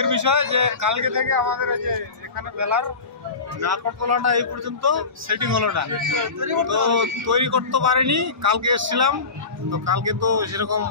দুঃখের বিষয় যে কালকে থেকে আমাদের এই যে এখানে বেলার নাকরতলাটা এই পর্যন্ত সেটিং হলো না, তো তৈরি করতে পারিনি। কালকে এসেছিলাম, তো কালকে তো সেরকম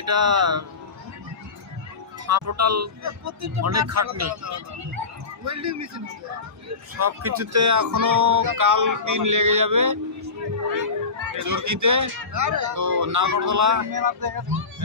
এটা টোটাল অনেক খাটনি, সব কিছুতে এখনো কাল দিন লেগে যাবে জুরকিতে। তো নাগরদোলা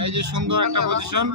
এই যে সুন্দর একটা পজিশন,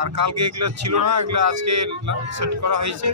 আর কালকে এগুলো ছিল না, এগুলো আজকে সেট করা হয়েছে।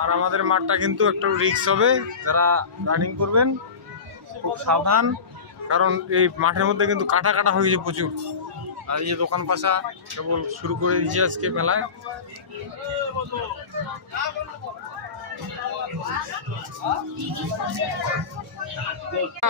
আর আমাদের মাঠটা কিন্তু একটু রিস্ক হবে, যারা রানিং করবেন খুব সাবধান, কারণ এই মাঠের মধ্যে কিন্তু কাটা কাটা হয়ে গেছে প্রচুর। আর এই যে দোকান পাশা কেবল শুরু করে দিয়েছে আজকে মেলায়।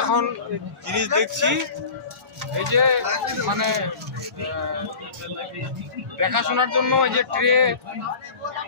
এখন জিনিস দেখছি এই যে মানে দেখাশোনার জন্য এই যে ট্রে,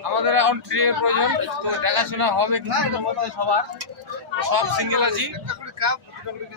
আমাদের এখন ট্রে প্রয়োজন, তো দেখাশোনা হবে কিন্তু সবার, সব সিঙ্গেল আছি,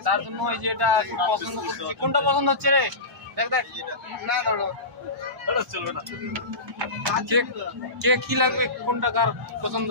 তার জন্য এই যে এটা পছন্দ করছি। কোনটা পছন্দ হচ্ছে রে? দেখ দেখ, না চলবে না। কে কি লাগবে, কোনটা কার পছন্দ,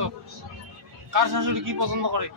কার শাশুড়ি কি পছন্দ করে?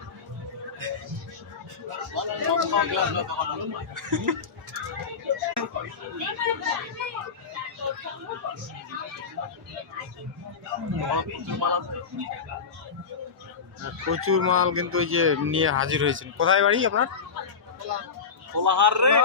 প্রচুর মাল কিন্তু এই যে নিয়ে হাজির হয়েছেন। কোথায় বাড়ি আপনার?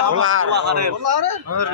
আমাদের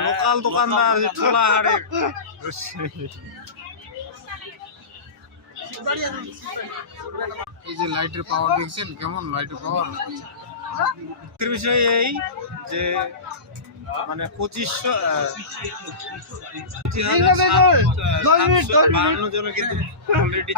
লোকাল দোকানদার ছোলাহারে। এই যে লাইটের পাওয়ার দেখছেন কেমন, লাইটের পাওয়ার বিষয় এই যে মানে 2552 জন কিন্তু অলরেডি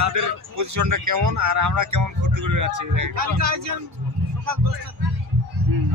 তাদের পজিশনটা কেমন, আর আমরা কেমন ফুর্তি করে যাচ্ছি।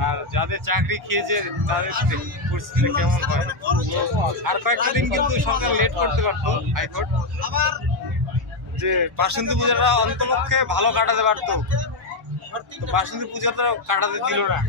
আর যাদের চাকরি খেয়েছে তাদের পরিস্থিতি কেমন হয়। আর কয়েকটা দিন কিন্তু সরকার লেট করতে পারতো, হাইকোর্ট, যে বাসন্তী পূজাটা অন্তপক্ষে ভালো কাটাতে পারতো, বাসন্তী পূজাটা কাটাতে দিল না।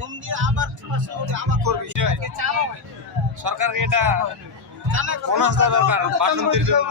সরকারকে এটা বোনাস দেওয়া দরকার বাসন্তীর জন্য।